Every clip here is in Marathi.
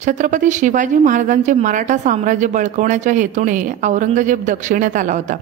छत्रपती शिवाजी महाराजांचे मराठा साम्राज्य बळकवण्याच्या हेतूने औरंगजेब दक्षिणेत आला होता,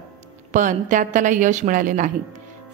पण त्यात त्याला यश मिळाले नाही.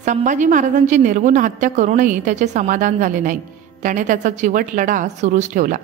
संभाजी महाराजांची निर्घृण हत्या करूनही त्याचे समाधान झाले नाही. त्याने त्याचा चिवट लढा सुरूच ठेवला.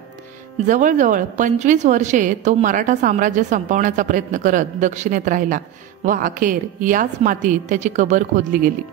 जवळजवळ 25 वर्षे तो मराठा साम्राज्य संपवण्याचा प्रयत्न करत दक्षिणेत राहिला व अखेर याच मातीत त्याची कबर खोदली गेली.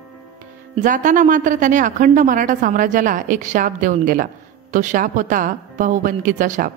जाताना मात्र त्याने अखंड मराठा साम्राज्याला एक शाप देऊन गेला. तो शाप होता बहुबनकीचा शाप.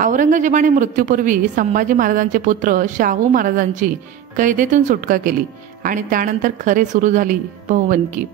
औरंगजेबाने मृत्यूपूर्वी संभाजी महाराजांचे पुत्र शाहू महाराजांची कैदेतून सुटका केली आणि त्यानंतर खरे सुरू झाली बहुबनकी.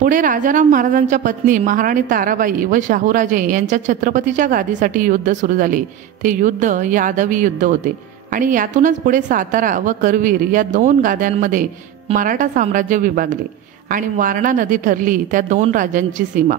पुढे राजाराम महाराजांच्या पत्नी महाराणी ताराबाई व शाहूराजे यांच्या छत्रपतीच्या गादीसाठी युद्ध सुरू झाले. ते युद्ध यादवी युद्ध होते आणि यातूनच पुढे सातारा व करवीर या 2 गाद्यांमध्ये मराठा साम्राज्य विभागले आणि वारणा नदी ठरली त्या 2 राजांची सीमा.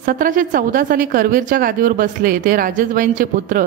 1714 साली करवीरच्या गादीवर बसले ते राजजबाईंचे पुत्र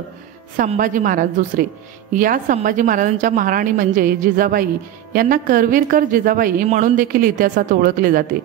संभाजी महाराज दुसरे. या संभाजी महाराजांच्या महाराणी म्हणजे जिजाबाई यांना करवीरकर जिजाबाई म्हणून देखील इतिहासात ओळखले जाते.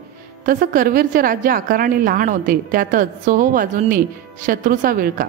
तसं करवीरचे राज्य आकाराने लहान होते, त्यातच चोहो बाजूंनी शत्रूचा विळखा,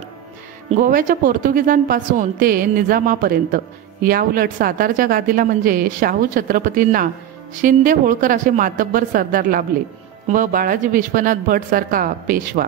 गोव्याच्या पोर्तुगीजांपासून ते निजामापर्यंत. या उलट सातारच्या गादीला म्हणजे शाहू छत्रपतींना शिंदे होळकर असे मातब्बर सरदार लाभले व बाळाजी विश्वनाथ भट सारखा पेशवा.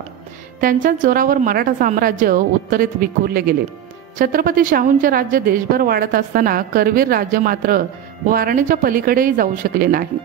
त्यांच्याच जोरावर मराठा साम्राज्य उत्तरेत विखुरले गेले. छत्रपती शाहूंचे राज्य देशभर वाढत असताना करवीर राज्य मात्र वारणेच्या पलीकडेही जाऊ शकले नाही.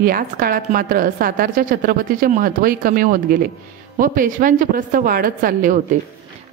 याच काळात मात्र सातारच्या छत्रपतीचे महत्त्वही कमी होत गेले व पेशव्यांचे प्रस्थ वाढत चालले होते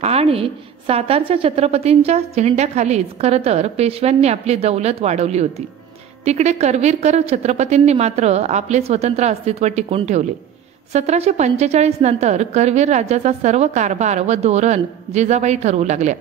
आणि सातारच्या छत्रपतींच्या झेंड्याखालीच खरं तर पेशव्यांनी आपली दौलत वाढवली होती. तिकडे करवीरकर छत्रपतींनी मात्र आपले स्वतंत्र अस्तित्व टिकून ठेवले. 1745 नंतर करवीर राज्याचा सर्व कारभार व धोरण जिजाबाई ठरवू लागल्या.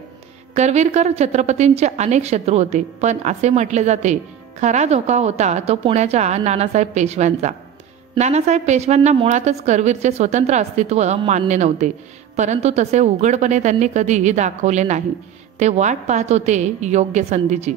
करवीरकर छत्रपतींचे अनेक शत्रू होते, पण असे म्हटले जाते खरा धोका होता तो पुण्याच्या नानासाहेब पेशव्यांचा. नानासाहेब पेशव्यांना मुळातच करवीरचे स्वतंत्र अस्तित्व मान्य नव्हते, परंतु तसे उघडपणे त्यांनी कधी दाखवले नाही. ते वाट पाहत होते योग्य संधीची.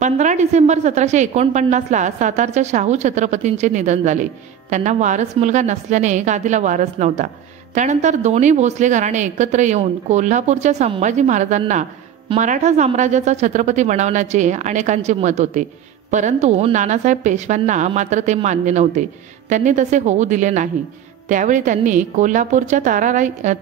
15 डिसेंबर 1749ला सातारच्या शाहू छत्रपतींचे निधन झाले. त्यांना वारस मुलगा नसल्याने गादीला वारस नव्हता. त्यानंतर दोन्ही भोसले घराणे एकत्र येऊन कोल्हापूरच्या संभाजी महाराजांना मराठा साम्राज्याचा छत्रपती बनवण्याचे अनेकांचे मत होते, परंतु नानासाहेब पेशव्यांना मात्र ते मान्य नव्हते. त्यांनी तसे होऊ दिले नाही. त्यावेळी त्यांनी कोल्हापूरच्या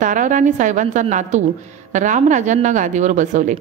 ताराराणी साहेबांचा नातू रामराजांना गादीवर बसवले.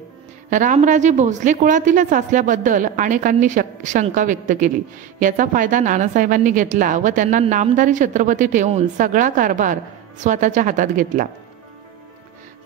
रामराजे भोसले कुळातीलच असल्याबद्दल अनेकांनी शंका व्यक्त केली. याचा फायदा नानासाहेबांनी घेतला व त्यांना नामधारी छत्रपती ठेवून सगळा कारभार स्वतःच्या हातात घेतला.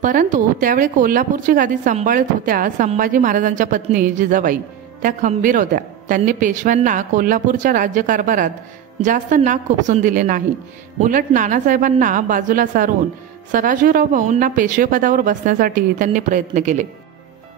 परंतु त्यावेळी कोल्हापूरची गादी सांभाळत होत्या संभाजी महाराजांच्या पत्नी जिजाबाई. त्या खंबीर होत्या. त्यांनी पेशव्यांना कोल्हापूरच्या राज्यकारभारात जास्त नाक खुपसून दिले नाही. उलट नानासाहेबांना बाजूला सारून सराजीराव भाऊंना पेशवेपदावर बसण्यासाठी त्यांनी प्रयत्न केले.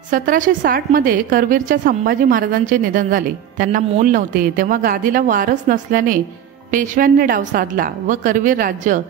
1760 मध्ये करवीरच्या संभाजी महाराजांचे निधन झाले. त्यांना मूल नव्हते, तेव्हा गादीला वारस नसल्याने पेशव्यांनी डाव साधला व करवीर राज्य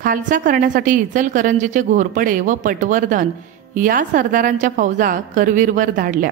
खालसा करण्यासाठी इचलकरंजीचे घोरपडे व पटवर्धन या सरदारांच्या फौजा करवीरवर धाडल्या.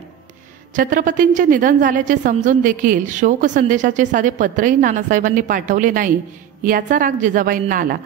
छत्रपतींचे निधन झाल्याचे समजून देखील शोक संदेशाचे साधे पत्रही नानासाहेबांनी पाठवले नाही. याचा राग जिजाबाईंना आला.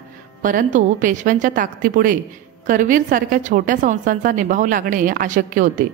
परंतु पेशव्यांच्या ताकदीपुढे करवीर सारख्या छोट्या संस्थांचा निभाव लागणे अशक्य होते.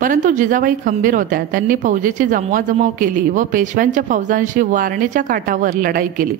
परंतु जिजाबाई खंबीर होत्या. त्यांनी फौजेची जमवाजमव केली व पेशव्यांच्या फौजांशी वारणेच्या काठावर लढाई केली.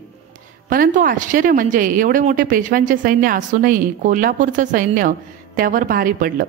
परंतु आश्चर्य म्हणजे एवढे मोठे पेशव्यांचे सैन्य असूनही कोल्हापूरचं सैन्य त्यावर भारी पडलं.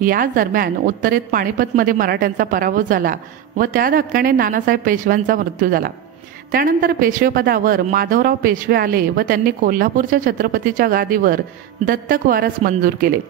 याच दरम्यान उत्तरेत पानिपतमध्ये मराठ्यांचा पराभव झाला व त्या धक्क्याने नानासाहेब पेशव्यांचा मृत्यू झाला. त्यानंतर पेशवेपदावर माधवराव पेशवे आले व त्यांनी कोल्हापूरच्या छत्रपतीच्या गादीवर दत्तक वारस मंजूर केले.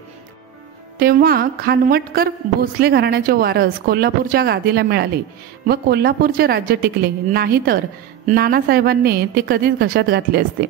तेव्हा खानवटकर भोसले घराण्याचे वारस कोल्हापूरच्या गादीला मिळाले व कोल्हापूरचे राज्य टिकले. नाहीतर नानासाहेबांनी ते कधीच घशात घातले असते.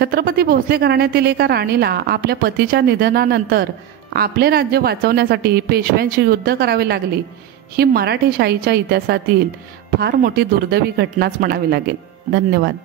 छत्रपती भोसले घराण्यातील एका राणीला आपल्या पतीच्या निधनानंतर आपले राज्य वाचवण्यासाठी पेशव्यांशी युद्ध करावे लागले. ही मराठेशाहीच्या इतिहासातील फार मोठी दुर्दैवी घटनाच म्हणावी लागेल. धन्यवाद.